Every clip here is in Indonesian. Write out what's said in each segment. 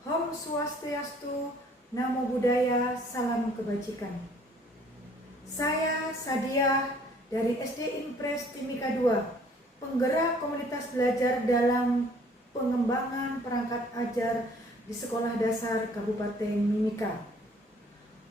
Om Swastiastu, Namo Buddhaya, Salam Kebajikan. Saya Sadia dari SD Impres Timika 2, penggerak komunitas belajar dalam pengembangan perangkat ajar di Sekolah Dasar Kabupaten Mimika.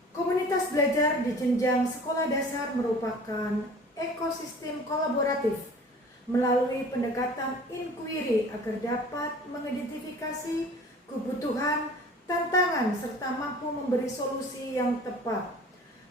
Komunitas belajar di jenjang sekolah dasar merupakan ekosistem kolaboratif melalui pendekatan inquiry agar dapat mengidentifikasi kebutuhan, tantangan, serta mampu memberi solusi yang tepat.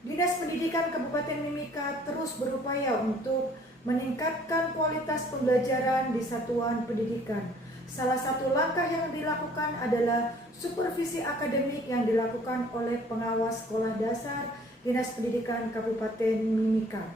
Dinas Pendidikan Kabupaten Mimika terus berupaya untuk meningkatkan kualitas pembelajaran di satuan pendidikan. Salah satu langkah yang dilakukan adalah supervisi akademik yang dilakukan oleh pengawas sekolah dasar Dinas Pendidikan Kabupaten Mimika,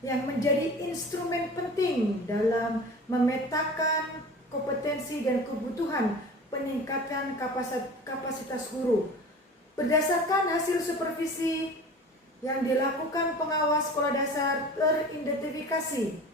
yang menjadi instrumen penting dalam memetakan kompetensi dan kebutuhan peningkatan kapasitas guru. Berdasarkan hasil supervisi yang dilakukan pengawas sekolah dasar, teridentifikasi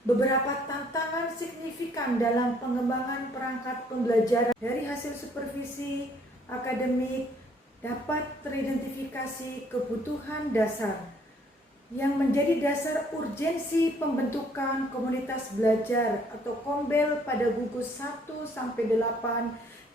beberapa tantangan signifikan dalam pengembangan perangkat pembelajaran. Dari hasil supervisi akademik dapat teridentifikasi kebutuhan dasar yang menjadi dasar urgensi pembentukan komunitas belajar atau KOMBEL pada gugus 1-8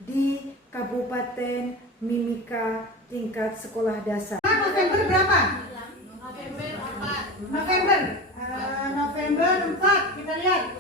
di Kabupaten Mimika tingkat sekolah dasar. November berapa? November 4, kita lihat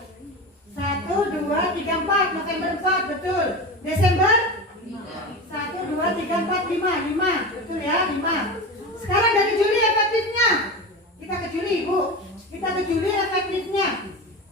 1, 2, 3, 4, November 4, betul. Desember 1, 2, 3, 4, 5, betul ya, 5. Sekarang dari Juli efektifnya, kita ke Juli Ibu, kita ke Juli efektifnya.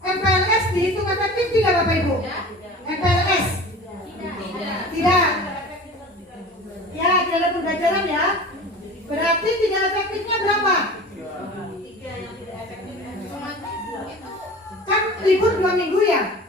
MPLS dihitung efektif tidak Bapak Ibu? MPLS? Tidak. Ya, tidak ada pembelajaran ya. Berarti tidak efektifnya berapa? Kan libur 2 minggu ya?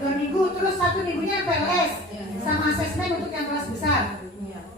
2 minggu, terus 1 minggunya MPLS sama asesmen untuk yang kelas besar.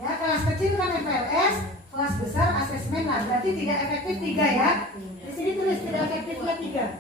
Ya, kelas kecil kan MPLS, kelas besar asesmen lah. Berarti tidak efektif 3 ya. Di sini tulis tidak efektifnya 3.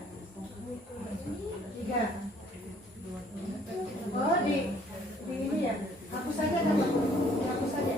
Oh, di ini ya. Hapus saja kan? Hapus saja.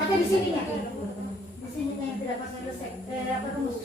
Ada di sini ya? Di sini yang tidak pas ada rumus.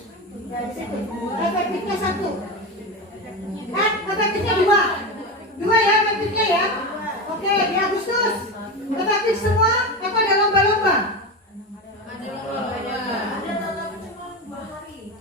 Ya, di situ. Efektifnya 1. Efektifnya 2 ya efektifnya ya. Oke, di Agustus efektif semua apa ada lomba-lomba?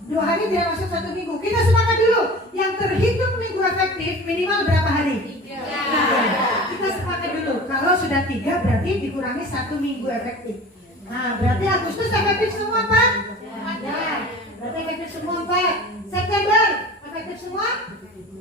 2 hari tidak masuk 1 minggu. Kita sepakat dulu yang terhitung minggu efektif minimal berapa hari? 3. Kita sepakat dulu kalau sudah 3 berarti dikurangi 1 minggu efektif. Nah, berarti Agustus efektif semua Pak? Ya, berarti efektif semua Pak. September efektif semua?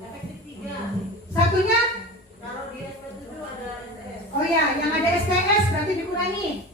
Efektif 3. Satunya? Kalau di SP7 ada STS. Oh ya, yang ada STS berarti dikurangi.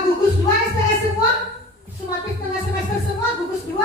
Gugus 2 STS semua? Sumatif tengah semester semua gugus 2?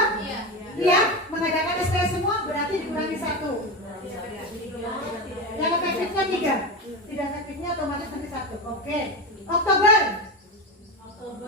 Iya, mengadakan STS semua berarti dikurangi 1. Yang efektifnya 3. Tidak efektifnya otomatis nanti 1. Oke. Oktober 5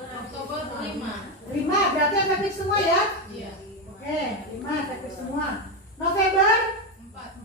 berarti efektif semua ya? Iya. Oke, 5 efektif semua. November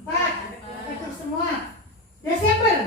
4 efektif semua. Desember?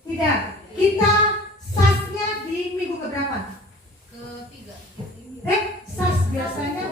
Tidak. Kita SAS-nya di minggu keberapa? Ketiga. SAS biasanya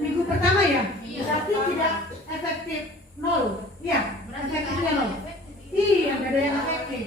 minggu pertama ya? Berarti tidak efektif 0. Iya, efektifnya 0. Iya, nggak ada yang efektif.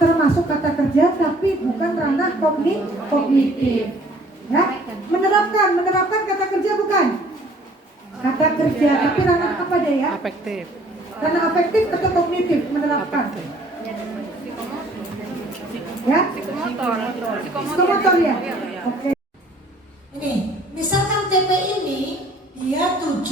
Termasuk kata kerja tapi bukan ranah kognitif. Ya, menerapkan kata kerja bukan? Kata kerja, tapi ranah apa deh ya? Afektif. Ranah afektif atau kognitif menerapkan? Ya? Psikomotor ya? Oke. Ini, misalkan TP ini dia 7.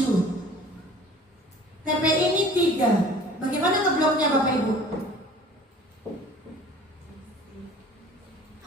TP ini 3. Bagaimana ngebloknya Bapak Ibu?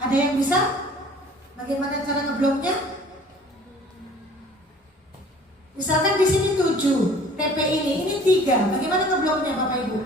Ada yang bisa? Bagaimana cara ngebloknya? Misalkan di sini 7, TP ini 3. Bagaimana ngebloknya Bapak Ibu?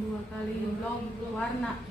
2 kali blok warna.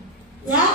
Ya?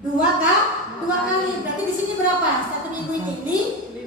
2 kali. Berarti di sini berapa? 1 minggu ini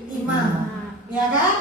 5. Ya kan?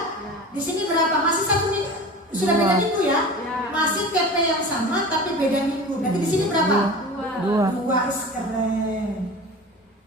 Di sini berapa? Masih 1 minggu. Sudah beda minggu ya? Masih TP yang sama tapi beda minggu. Nanti di sini berapa? Dua. Dua, keren.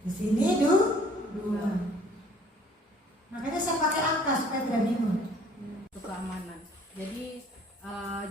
Di sini dua. Makanya saya pakai angka supaya tidak bingung. Untuk keamanan. Jadi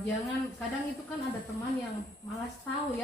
jangan, kadang itu kan ada teman yang malas tahu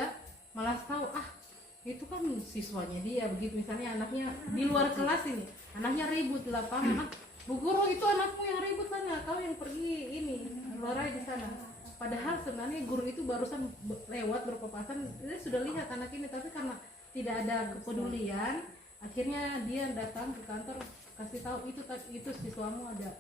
itu kan siswanya dia begitu, misalnya anaknya di luar kelas ini, anaknya ribut di lapangan, Bu Guru itu anakmu yang ribut sana, kau yang pergi ini luar di sana. Padahal sebenarnya guru itu barusan lewat berpapasan, dia sudah lihat anak ini, tapi karena tidak ada kepedulian, akhirnya dia datang ke kantor kasih tahu itu siswamu ada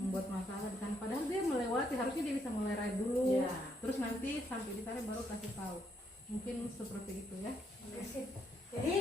membuat masalah di sana. Padahal dia melewati, harusnya dia bisa melerai dulu, terus nanti sampai di sana baru kasih tahu. Mungkin seperti itu ya. Jadi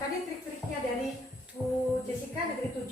tadi trik-triknya dari Bu Jessica Negeri 7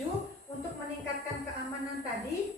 untuk meningkatkan keamanan tadi,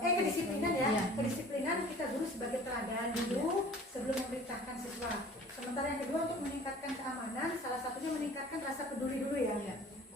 kedisiplinan ya. Kedisiplinan kita dulu sebagai teladan dulu sebelum memerintahkan siswa. Sementara yang kedua untuk meningkatkan keamanan, salah satunya meningkatkan rasa peduli dulu ya.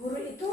Guru itu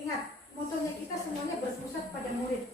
ingat, motonya kita semuanya berpusat pada murid.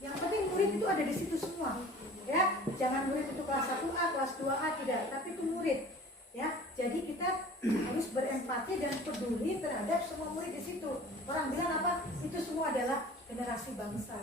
Yang penting murid itu ada di situ semua. Ya, jangan murid itu kelas 1A, kelas 2A tidak, tapi itu murid. Ya, jadi kita harus berempati dan peduli terhadap semua murid di situ. Orang bilang apa? Itu semua adalah generasi bangsa.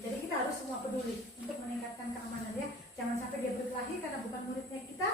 Jadi kita harus semua peduli untuk meningkatkan keamanan ya. Jangan sampai dia berkelahi karena bukan muridnya kita.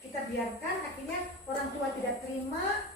Kita biarkan, akhirnya orang tua tidak terima.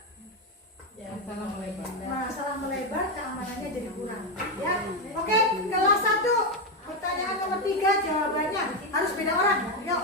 Masalah melebar, keamanannya jadi kurang. Ya, oke. Kelas 1. Pertanyaan nomor 3 jawabannya harus beda orang. Yuk.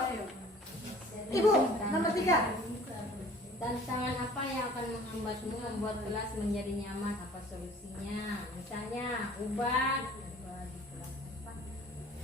Ibu, nomor 3. Tantangan apa yang akan menghambatmu membuat kelas menjadi nyaman? Apa solusinya? Misalnya ubah di kelas apa?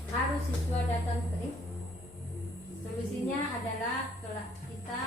Harus siswa datang ke Solusinya adalah kita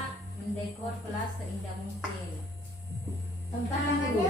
mendekor kelas seindah mungkin. Tantangannya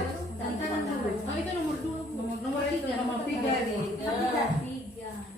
Oh itu nomor 2, nomor 3.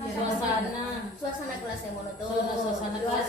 Suasana kelas yang monoton. Suasana kelas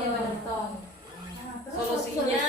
yang monoton. Solusinya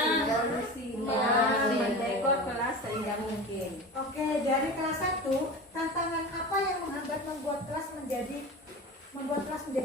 mendekor kelas seindah mungkin. Oke, dari kelas 1, tantangan apa yang menghambat membuat kelas menjadi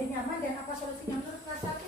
nyaman dan apa solusinya menurut kelas 1?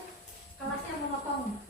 Kelasnya monoton.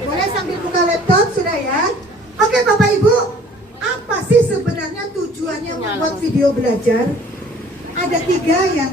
Boleh sambil buka laptop sudah ya? Oke Bapak Ibu, apa sih sebenarnya tujuannya membuat video belajar? Ada 3 yang